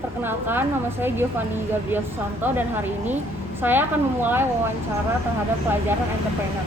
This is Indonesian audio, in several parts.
Perkenalkan, nama saya Giovanni Gabriel Susanto dan hari ini saya akan memulai wawancara terhadap pelajaran entrepreneur.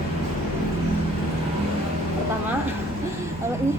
Pertama, halo ini,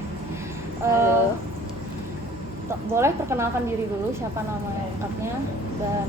boleh perkenalkan diri dulu, siapa nama lengkapnya dan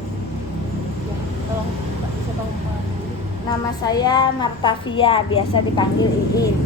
ya, tolong bisa tolong diri. Nama saya Martavia, biasa dipanggil Iin.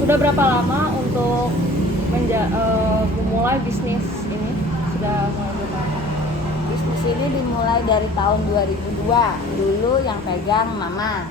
Sudah berapa lama untuk memulai bisnis ini? Sudah mulai berapa lama? Bisnis ini dimulai dari tahun 2002. Dulu yang pegang Mama.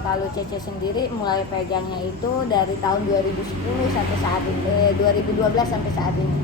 Kalau Cece sendiri mulai pegangnya itu dari tahun 2010 sampai saat ini, 2012 sampai saat ini.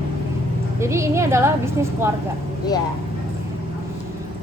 Jadi ini adalah bisnis keluarga. Iya.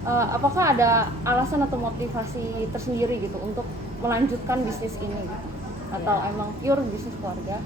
Apakah ada alasan atau motivasi tersendiri gitu untuk melanjutkan bisnis ini gitu? Atau emang pure bisnis keluarga?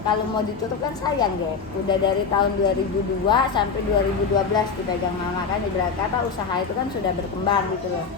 Kalau mau ditutup kan sayang deh. Udah dari tahun 2002 sampai 2012 dipegang Mama, kan ibarat kata usaha itu kan sudah berkembang gitu loh.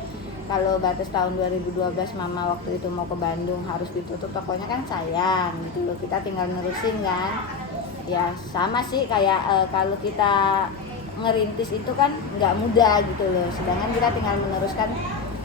Kalau batas tahun 2012 Mama waktu itu mau ke Bandung harus ditutup tokonya kan sayang gitu loh. Kita tinggal nerusin kan. Ya sama sih kayak kalau kita ngerintis itu kan nggak mudah gitu loh. Sedangkan kita tinggal meneruskan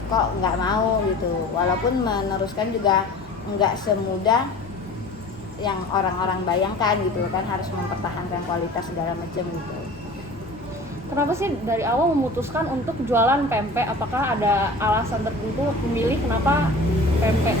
kok nggak mau gitu. Walaupun meneruskan juga nggak semudah yang orang-orang bayangkan gitu kan, harus mempertahankan kualitas segala macam gitu. Kenapa sih dari awal memutuskan untuk jualan pempek? Apakah ada alasan tertentu memilih kenapa pempek?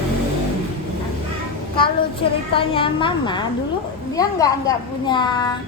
Kalau ceritanya Mama dulu dia nggak punya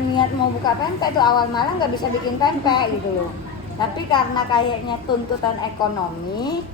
niat mau buka pempek tuh, awal malah nggak bisa bikin pempek gitu loh. Tapi karena kayaknya tuntutan ekonomi,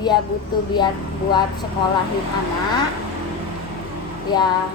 dia butuh buat sekolahin anak, ya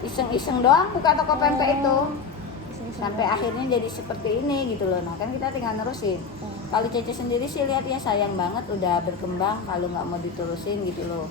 iseng-iseng doang buka toko pempek itu. Sampai akhirnya jadi seperti ini gitu loh. Nah kan kita tinggal nerusin. Kalau Cece sendiri sih lihat ya sayang banget udah berkembang kalau nggak mau diterusin gitu loh.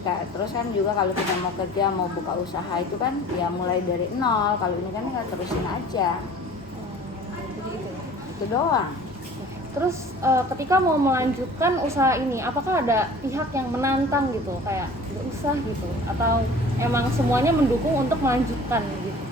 Terus kan juga kalau kita mau kerja mau buka usaha itu kan ya mulai dari nol. Kalau ini kan nggak terusin aja. Jadi Itu doang. Terus ketika mau melanjutkan usaha ini, apakah ada pihak yang menantang gitu, kayak gak usah gitu, atau emang semuanya mendukung untuk melanjutkan gitu?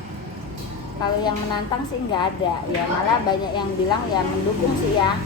Kalau yang menantang sih nggak ada, ya malah banyak yang bilang ya mendukung sih ya.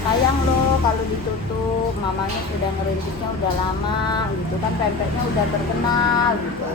Sayang loh kalau ditutup, mamanya sudah ngerintisnya udah lama gitu kan, pempeknya udah terkenal gitu.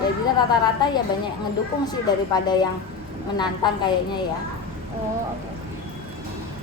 Ya jadi rata-rata ya banyak ngedukung sih daripada yang menantang kayaknya ya. Oh, oke.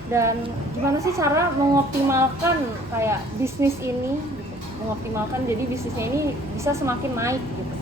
Dan gimana sih cara mengoptimalkan kayak bisnis ini gitu? Mengoptimalkan jadi bisnisnya ini bisa semakin naik gitu.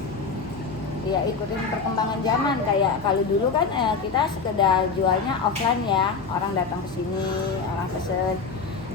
Ya ikutin perkembangan zaman, kayak kalau dulu kan kita sekedar jualnya offline ya, orang datang ke sini, orang pesen.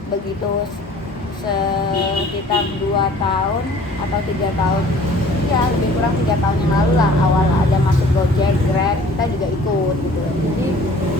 Begitu sekitar 2 tahun atau 3 tahun, ya lebih kurang 3 tahun yang lalu lah, awal ada masuk Gojek, Grab, kita juga ikut gitu. Jadi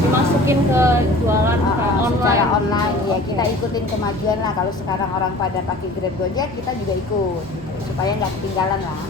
dimasukin ke jualan online. Secara online ya, kita ikutin kemajuan lah. Kalau sekarang orang pada pakai Grab, Gojek, kita juga ikut gitu, supaya nggak ketinggalan lah.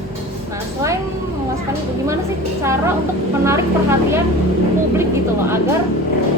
Nah, selain memasukkan itu, gimana sih cara untuk menarik perhatian publik gitu loh, agar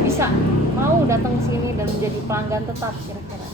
bisa mau datang sini dan menjadi pelanggan tetap kira-kira?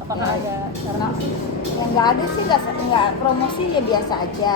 Apakah Ya, ada cara sih? Ya nggak ada sih, nggak promosi ya biasa aja.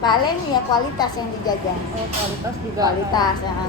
Paling ya kualitas yang dijaga. Kualitas juga.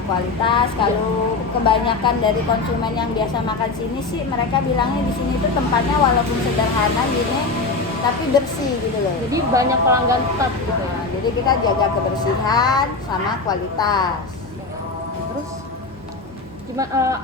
Kualitas. Kalau kebanyakan dari konsumen yang biasa makan sini sih, mereka bilangnya di sini tuh tempatnya walaupun sederhana gini, tapi bersih gitu loh. Jadi banyak pelanggan tetap gitu. Nah, jadi kita jaga kebersihan sama kualitas. Terus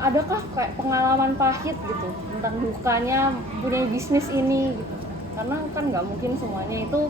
adakah kayak pengalaman pahit gitu tentang dukanya punya bisnis ini gitu? Karena kan nggak mungkin semuanya itu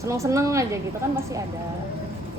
seneng-seneng aja gitu kan, pasti ada.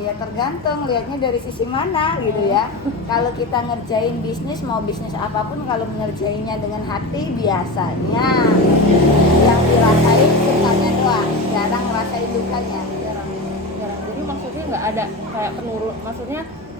Ya tergantung lihatnya dari sisi mana gitu ya. Kalau kita ngerjain bisnis, mau bisnis apapun, kalau ngerjainnya dengan hati, biasanya yang dirasain sukanya doang, jarang ngerasain dukanya. Jarang. Jadi maksudnya nggak ada kayak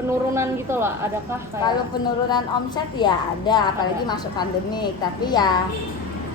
penurunan gitu loh, adakah kayak? Kalau penurunan omset ya ada, apalagi masuk pandemik. Tapi ya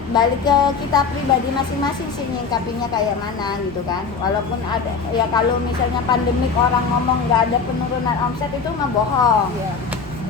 balik ke kita pribadi masing-masing sih nyingkapinya kayak mana gitu kan. Walaupun ada ya, kalau misalnya pandemik orang ngomong nggak ada penurunan omset, itu mah bohong Ya.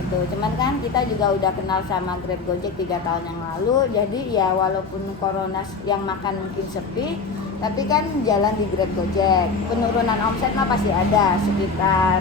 gitu. Cuman kan kita juga udah kenal sama Grab, Gojek 3 tahun yang lalu, jadi ya walaupun corona yang makan mungkin sepi, Tapi kan jalan di Grab Gojek, penurunan omset mah pasti ada sekitar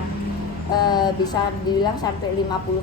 bisa dibilang sampai 50%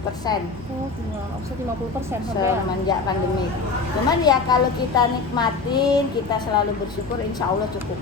Oh, tinggal omset 50% sampai ya? semenjak pandemi. Cuman ya kalau kita nikmatin, kita selalu bersyukur, insya Allah cukup.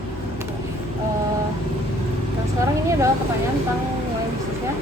Nah sekarang ini adalah pertanyaan tentang mulai bisnisnya.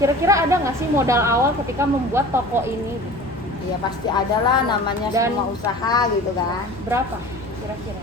Kira-kira ada nggak sih modal awal ketika membuat toko ini? Ya pasti ada lah, namanya Dan- semua usaha gitu kan. Berapa kira-kira?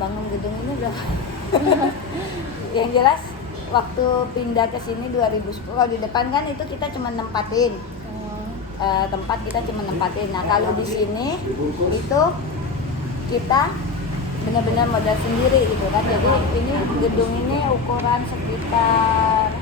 Bangun gedung ini berapa? Yang jelas waktu pindah ke sini 2010, kalau di depan kan itu kita cuma nempatin tempat, kita cuma nempatin. Nah kalau di sini itu kita benar-benar modal sendiri gitu kan. Jadi ini gedung ini ukuran sekitar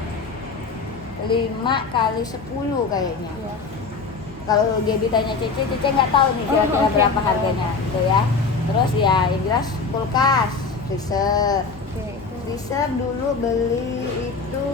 5 kali 10 kayaknya. Iya. Kalau dia ditanya Cece nggak tahu nih kira-kira oke. berapa harganya gitu ya. Terus ya yang jelas kulkas, freezer. Oke, itu Freezer dulu beli itu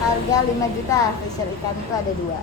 harga 5 juta, freezer ikan itu ada 2,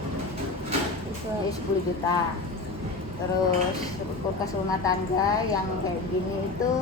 bisa. jadi 10 juta. Terus kulkas rumah tangga yang kayak gini itu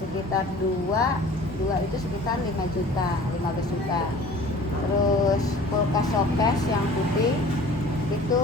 sekitar 2 itu sekitar 5 juta, 15 juta. Terus kulkas showcase yang putih itu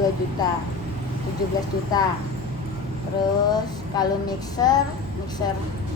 2 juta, 17 juta. Terus kalau mixer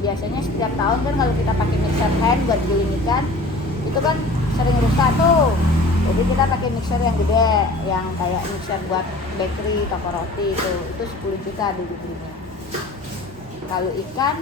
biasanya setiap tahun kan kalau kita pakai mixer hand buat giling ikan itu kan sering rusak tuh. Jadi kita pakai mixer yang gede, yang kayak mixer buat bakery, toko roti itu 10 juta dulu belinya. Kalau ikan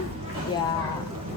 ya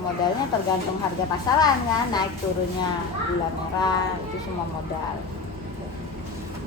modalnya tergantung harga pasaran kan, naik turunnya gula merah itu semua modal.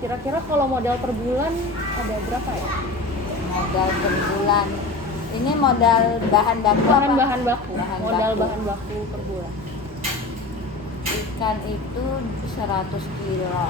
Kira-kira kalau modal per bulan ada berapa ya? Modal per bulan ini modal bahan baku apa? Bahan baku. Modal baku. bahan baku per bulan. Ikan itu 100 kilo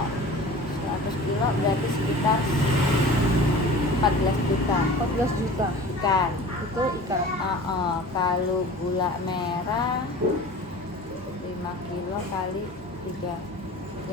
100 kilo berarti sekitar 14 juta 14 juta. ikan. Itu ikan. Kalau gula merah 5 kilo kali 3,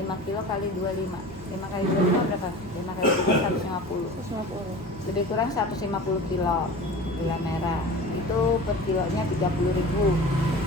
5 kilo kali 25, 5 kali 25 berapa? 5 kali 3 150, 150. lebih kurang 150 kilo gula merah. Itu per kilonya 30.000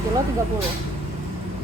Kilo 30.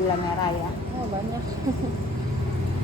gula merah ya. Oh, banyak.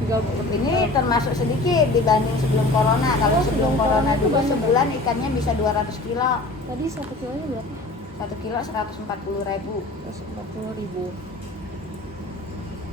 30. Ini termasuk sedikit dibanding sebelum corona. Kalau Oh, sebelum sebelum corona corona itu dulu banyak. sebulan ikannya bisa 200 kilo. Tadi 1 kilonya berapa? 1 kilo 140.000 140.000.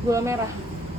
Gula merah.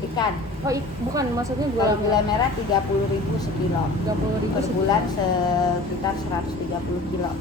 ikan. Oh, bukan, maksudnya gula Kalau gula merah 30.000 sekilo. 30.000 Per bulan sekitar 130 kilo.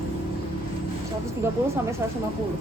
130 sampai 150.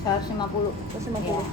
150. 150. Ya,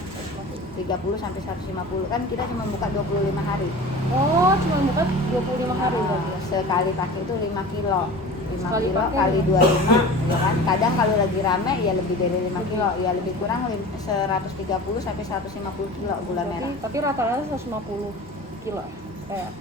30 sampai 150 kan kita cuma buka 25 hari. Oh, cuma buka 25 hari berarti ya. Sekali pakai itu 5 kilo. 5 Sekali kilo pakai kali ya? 25 ya kan. Kadang kalau lagi rame ya lebih dari 5 kilo, ya lebih kurang 130 sampai 150 kilo gula merah. Tapi rata-rata 150 kilo. Kayak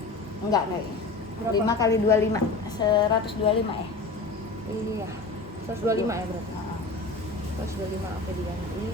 Enggak. Berapa? 5 kali 25 125 ya. iya. 125 ya berarti. Nah, 125 apa diganti?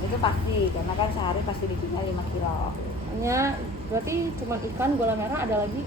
itu pasti karena kan sehari pasti bikinnya 5 kilo. Hanya berarti cuma ikan, gula merah, ada lagi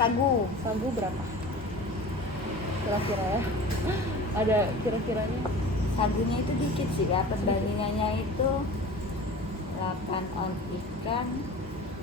Sagu sagu berapa? Kira-kira ya. Ada kira-kiranya? sagunya itu dikit sih ya, perbandingannya itu 8 ons ikan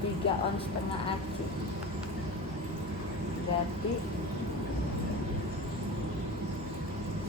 3 ons setengah aci, berarti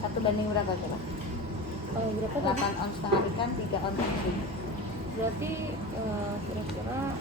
1 banding berapa coba? Berapa 8 tadi? ons setengah ikan 3 ons aci, Berarti kira-kira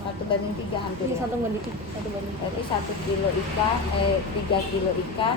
1 banding 3 hampir ya. 1 banding 3. Berarti 1 kilo ikan 3 kilo ikan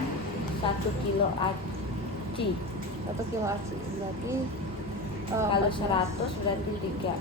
1 kilo aci. 1 kilo aci berarti Kalau 14. 100 berarti 3,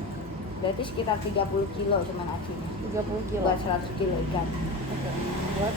berarti sekitar 30 kilo cuman acinya 30 kilo. buat 100 kilo ikan. Oke. Buat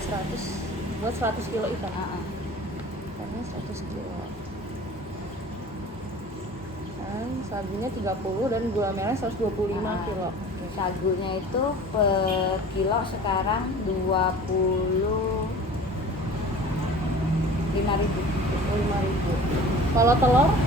100 kilo ikan. Ikannya 100 kilo. Dan sagunya 30 dan gula merah 125 kilo. Sagunya itu per kilo sekarang 25.000. 25.000. Kalau telur kan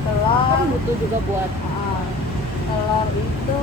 Telur butuh juga buat telur itu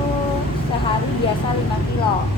sehari biasa 5 kilo.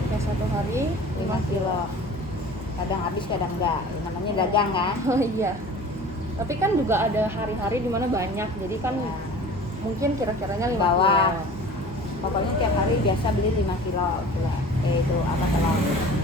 Oke, 1 hari 5 kilo. Kadang habis kadang enggak. Namanya dagang kan. Oh iya. Tapi kan juga ada hari-hari dimana banyak, jadi kan mungkin kira-kiranya 5 Bawang. kilo. Pokoknya tiap hari biasa beli 5 kilo gula. Itu apa telur.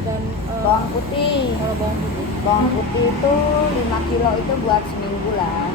Dan Bawang putih. kalau bawang putih Bawang putih itu 5 kilo itu buat seminggu lah.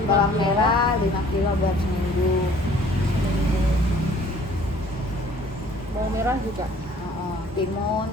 5 Bawang kilo. merah 5 kilo buat seminggu. Bawang merah juga. Timun.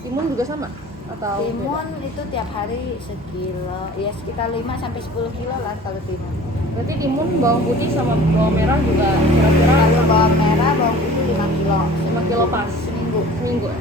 Timun juga sama atau Timun beda? itu tiap hari sekilo. Ya sekitar 5 sampai 10 kilo lah kalau timun. Berarti timun, bawang putih sama bawang merah juga kira-kira Kalau bawang merah, bawang putih 5 kilo. 5 kilo pas Seminggu. seminggu ya?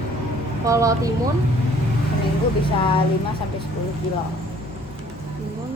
Kalau timun, Seminggu bisa 5 sampai 10 kilo. timun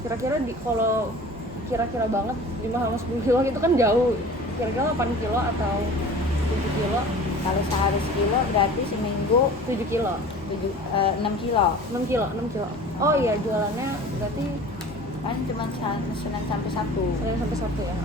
kira-kira kalau kira-kira banget 5 sama 10 kilo itu kan jauh. Kira-kira 8 kilo atau 7 kilo? Kalau sehari sekilo berarti seminggu 7 kilo. 6 kilo. 6 kilo, 6 kilo. Oh iya, jualannya berarti Kan cuma Senin sampai Sabtu. Senin sampai Sabtu ya.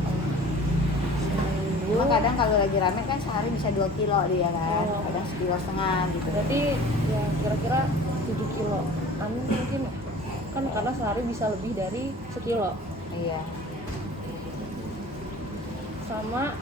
Seminggu. Cuma kadang kalau lagi rame kan sehari bisa 2 kilo dia kan. Oh. Kadang sekilo setengah gitu. Berarti ya kira-kira 7 kilo. Amin mungkin kan karena sehari bisa lebih dari sekilo. Iya. Sama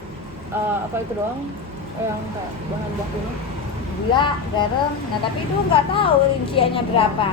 apa itu doang yang kayak bahan bakunya. Gula, garam. Nah tapi itu nggak tahu rinciannya berapa.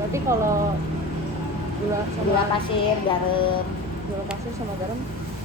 Berarti kalau gula sama Gula pasir, garam, gula pasir sama garam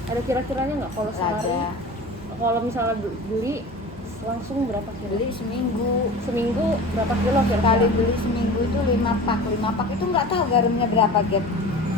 ada kira-kiranya nggak kalau sehari? lada. Kalau misalnya beli langsung berapa kilo? Beli seminggu. Seminggu berapa kilo Kali kira-kira? beli seminggu itu 5 pak. 5 pak itu nggak tahu garamnya berapa, Gap.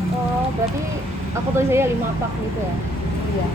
Oh, berarti aku tulis aja 5 pak gitu ya. Iya.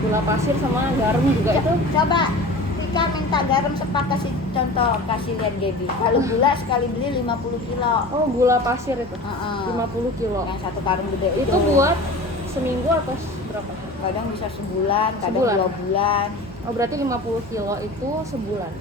Gula pasir sama garam juga itu. Coba Tika minta garam sepak, kasih contoh, kasih lihat Gaby. Kalau gula sekali beli 50 kilo. Oh, gula pasir itu. Heeh. 50 kilo. Yang satu karung gede Itu buat seminggu atau berapa? kadang bisa sebulan, kadang Sebulan? 2 bulan. Oh, berarti 50 kilo itu sebulan.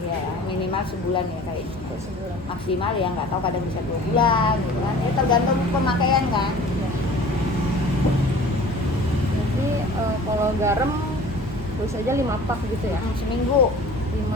Ya minimal sebulan ya kayaknya. Itu sebulan. Maksimal ya nggak tahu, kadang bisa 2 bulan gitu kan. Itu tergantung pemakaian kan. Berarti kalau garam tulis aja 5 pak gitu ya. Seminggu. 5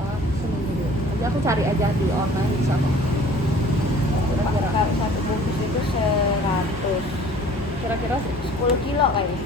pak seminggu. Jadi aku cari aja di online bisa kok. Kira-kira Kalau satu bungkus itu 100. kira-kira 10 kilo kayaknya.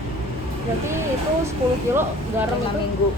berarti itu 10 kilo garam 5 itu minggu.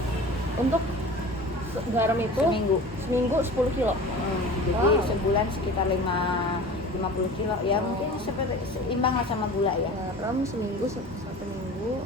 untuk garam itu Seminggu. 10 kilo. Jadi Wow. sebulan sekitar 50 kilo ya, Oh. mungkin seperti seimbang lah sama gula ya. Garam seminggu satu minggu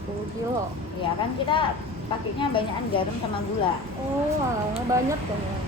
10 kilo. Ya kan kita pakainya banyakan garam sama gula. Oh, wah, banyak dong ya.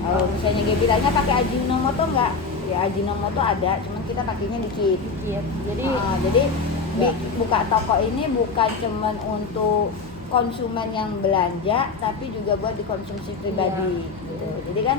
Kalau misalnya Gaby bilangnya pakai Ajinomoto enggak? Ya Ajinomoto ada, cuman kita pakainya dikit. Dikit. Jadi Jadi Nggak. buka toko ini bukan cuman untuk konsumen yang belanja, tapi juga buat dikonsumsi pribadi. Gitu. Jadi kan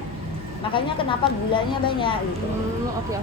makanya kenapa gulanya banyak gitu. oke.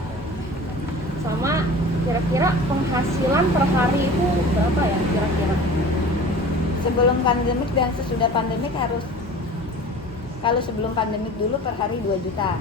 Sama kira-kira penghasilan per hari itu berapa ya kira-kira? Sebelum pandemik dan sesudah pandemik harus, kalau sebelum pandemik dulu per hari 2 juta.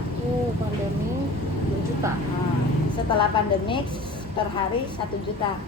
Pandemi 2 juta. Nah, setelah pandemik per hari 1 juta.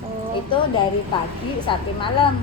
Oh, Itu dari pagi sampai malam.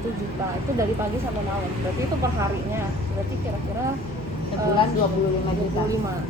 1 juta itu dari pagi sampai malam. Berarti itu per harinya. Berarti kira-kira Sebulan 25 juta. 25.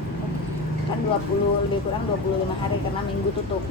Kan 20 lebih kurang 25 hari karena minggu tutup.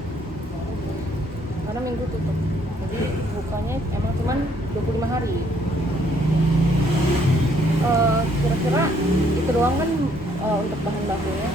Karena minggu tutup. Jadi bukanya emang cuman 25 hari. Kira-kira itu doang kan untuk bahan bakunya.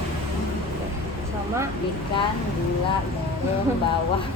Sama Ikan, gula, garam, bawang,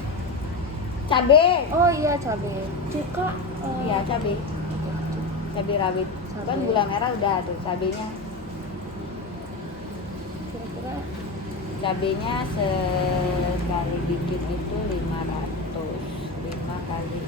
cabe. oh iya cabai. Cuka Iya, cabe. Cabe rawit. Cabe. Kan gula merah udah tuh, cabenya. kira-kira Cabenya sekali dikit itu 500. 5 kali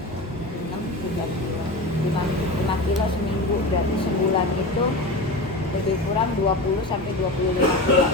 6 3 kilo. 5 kilo seminggu, berarti sebulan itu lebih kurang 20 sampai 25 kilo.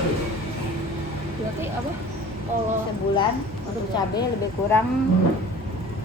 berarti apa? Kalau Sebulan untuk cabai lebih kurang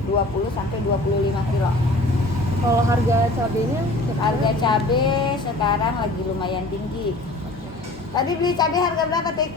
20 sampai 25 kilo. kalau harga cabainya Harga cabai sekarang lagi lumayan tinggi. Tadi beli cabai harga berapa, Tik?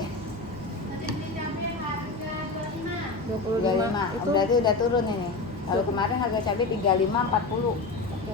25 itu Berarti udah turun ini. Kalau kemarin harga cabai 35 40. oke,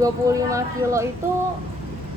25 kilo itu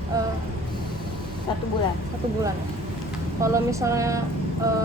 1 bulan. 1 bulan ya? Kalau misalnya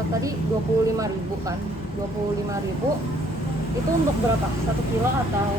tadi 25.000 kan, 25.000 itu untuk berapa? 1 kilo atau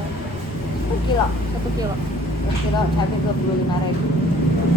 1 kilo 1 kilo? 1 kilo cabai 25.000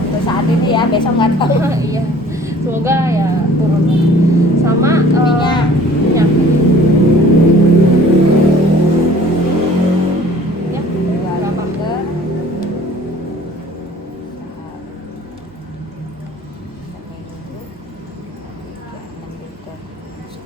untuk saat ini ya, besok nggak tahu. Iya, semoga ya turun. Sama Minyak. minyak berapa?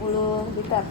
10 liter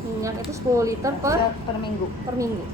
Minyak itu 10 liter per minggu per minggu.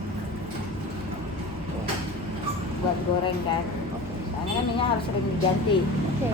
buat goreng kan. Oke. Soalnya kan minyak harus sering diganti. Oke.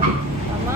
Sama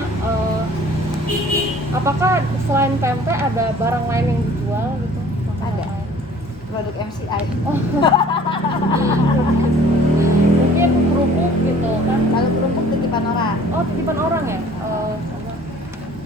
apakah selain tempe ada barang lain yang dijual gitu? Makanan Ada. lain? Produk MCI. Mungkin kerupuk gitu kan? Kalau kerupuk titipan orang. Oh, titipan orang ya? Sama.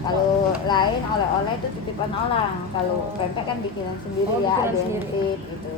Kalau lain oleh-oleh itu titipan orang. Kalau Oh. pempek kan bikinan sendiri Oh, ya, bikinan ada yang sendiri. nitip gitu.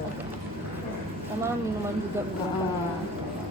Sama minuman juga beberapa.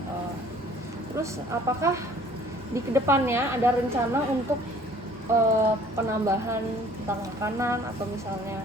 Ah. Terus apakah di kedepannya ada rencana untuk penambahan tentang makanan atau misalnya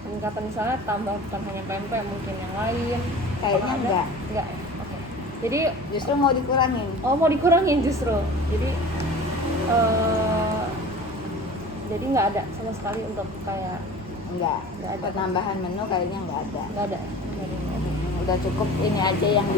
peningkatan, misalnya tambah bukan hanya pempek, mungkin yang lain? Kayaknya Apakah ada? enggak. Enggak. Oke. Jadi Justru mau dikurangin. mau dikurangin justru. Jadi nggak ada sama sekali untuk kayak Enggak. Enggak ada. Penambahan menu kayaknya enggak ada. nggak ada. Udah cukup ini aja yang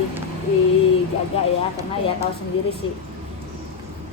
dijaga ya, karena ya tahu sendiri sih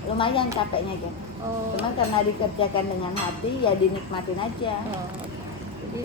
lumayan capeknya kan. Oh. Cuman karena dikerjakan dengan hati ya dinikmatin aja. Jadi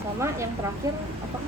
sama yang terakhir, apa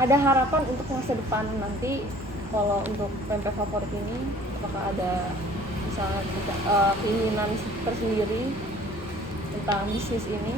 ada harapan untuk masa depan nanti kalau untuk pempek favorit ini? Apakah ada misalnya keinginan tersendiri tentang bisnis ini?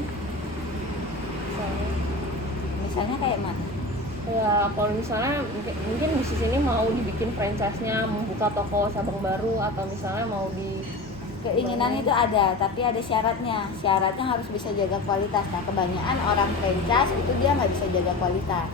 Misalnya kayak mana? Ya kalau misalnya mungkin bisnis ini mau dibikin franchise-nya, membuka toko cabang baru, atau misalnya mau di Keinginan itu ada, tapi ada syaratnya. Syaratnya harus bisa jaga kualitas. Nah, kebanyakan orang franchise itu dia nggak bisa jaga kualitas.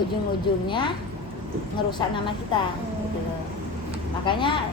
Ujung-ujungnya ngerusak nama kita. Gitu. Makanya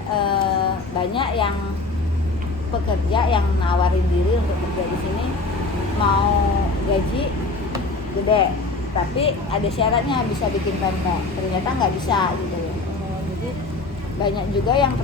banyak yang pekerja yang nawarin diri untuk kerja di sini, mau gaji gede, tapi ada syaratnya bisa bikin pempek. Ternyata nggak bisa gitu loh. Jadi Banyak juga yang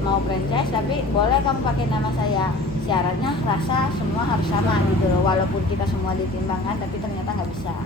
mau franchise tapi boleh kamu pakai nama saya, syaratnya rasa semua harus sama gitu loh, walaupun kita semua ditimbangkan tapi ternyata nggak bisa.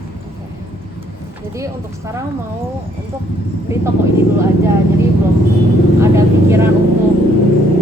Jadi untuk sekarang mau untuk di toko ini dulu aja, jadi belum ada pikiran untuk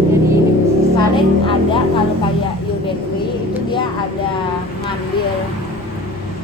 jadi ini bisnis. Paling ada kalau kayak You Bakery itu dia ada ngambil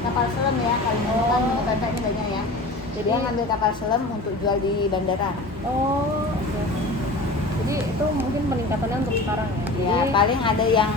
kapal selam ya, kalau ini kan pempek ini banyak ya, jadi dia ngambil kapal selam untuk jual di bandara. Oh, oke. Jadi itu mungkin peningkatannya untuk sekarang ya. Ya Jadi, paling ada yang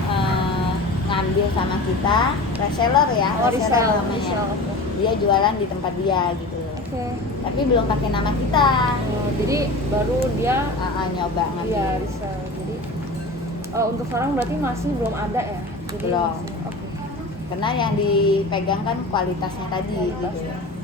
ngambil sama kita, reseller ya, reseller namanya. resell, oke. Dia jualan di tempat dia gitu. Oke. Tapi belum pakai nama kita. Jadi baru dia Nyoba ngambil. iya resell. Jadi untuk sekarang berarti masih belum ada ya. Jadi Belum. Oke. Karena yang dipegang kan kualitasnya tadi gitu.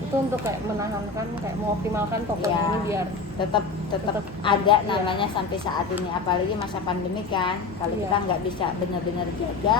Itu untuk kayak menahankan, kayak mengoptimalkan toko Iya. ini biar Tetap Tetap ada iya. namanya sampai saat ini, apalagi masa pandemi kan. Kalau Iya. kita nggak bisa benar-benar jaga,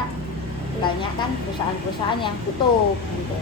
banyak kan perusahaan-perusahaan yang tutup gitu.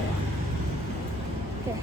Oke.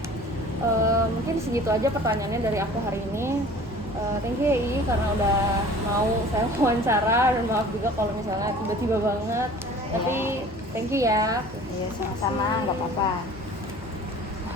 Mungkin segitu aja pertanyaannya dari aku hari ini. Thank you ya I, karena udah mau saya wawancara, dan maaf juga kalau misalnya tiba-tiba banget. Tapi thank you ya. Iya sama-sama, nggak apa-apa.